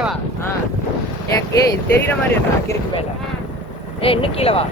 இங்கே வா. ஏய் தெரியுற மாதிரி இருக்கா கிறுக்கு மேல. இன்னும் கீழே வா.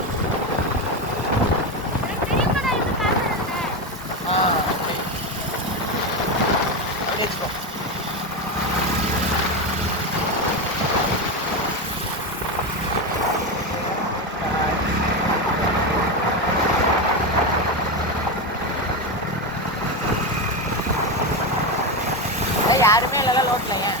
யாருமே இல்லைல்ல லோட்ல. ஏன்?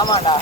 ஆமாண்டா.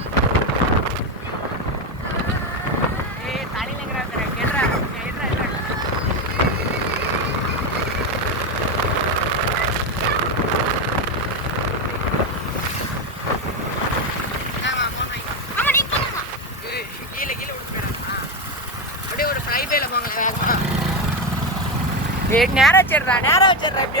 நேரா வச்சிடுறா இப்படி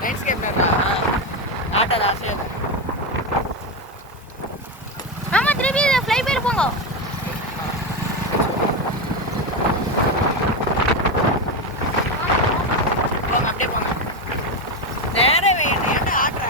லேண்ட்ஸ்கேப் ஆட்டோ ஆசை. ஆமா திருப்பி ஃப்ளை பேர் போங்க. அப்படியே போங்க. நேரா வேணும். ஏன்டா ஆட்டுற?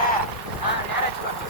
நேரா வச்சுக்கோங்க.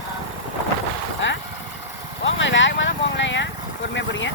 போங்க வேகமாக தான் போங்களேன். ஏன் பொறுமையாக போறீங்க?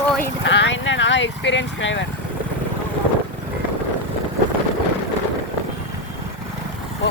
ஓ இது நான் என்ன நான் எக்ஸ்பீரியன்ஸ் டிரைவர்.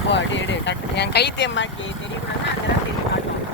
போ அடி கரெக்ட். என் கை தேம்மாக்கி தெரியக்கூடாதுன்னா அங்கே தான் தெரியும் காட்டுவோம்.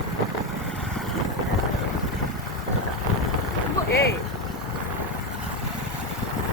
ஏய்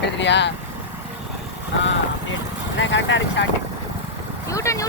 எடுத்துறியா? அப்படியே என்ன கரெக்டாக இருக்கு ஷார்ட்டு. நியூட்டன்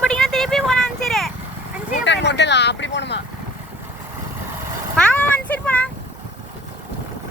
போட்டீங்கன்னா திருப்பி போலாம். நியூட்டன் போட்டுலாம் அப்படி போகணுமா? போலாம்.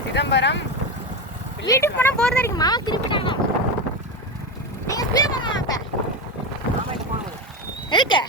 சிதம்பரம் வீட்டுக்கு போனா போறது இருக்குமா? திருப்பி நாங்க நீங்க ஸ்பீட் போங்க. எதுக்கு?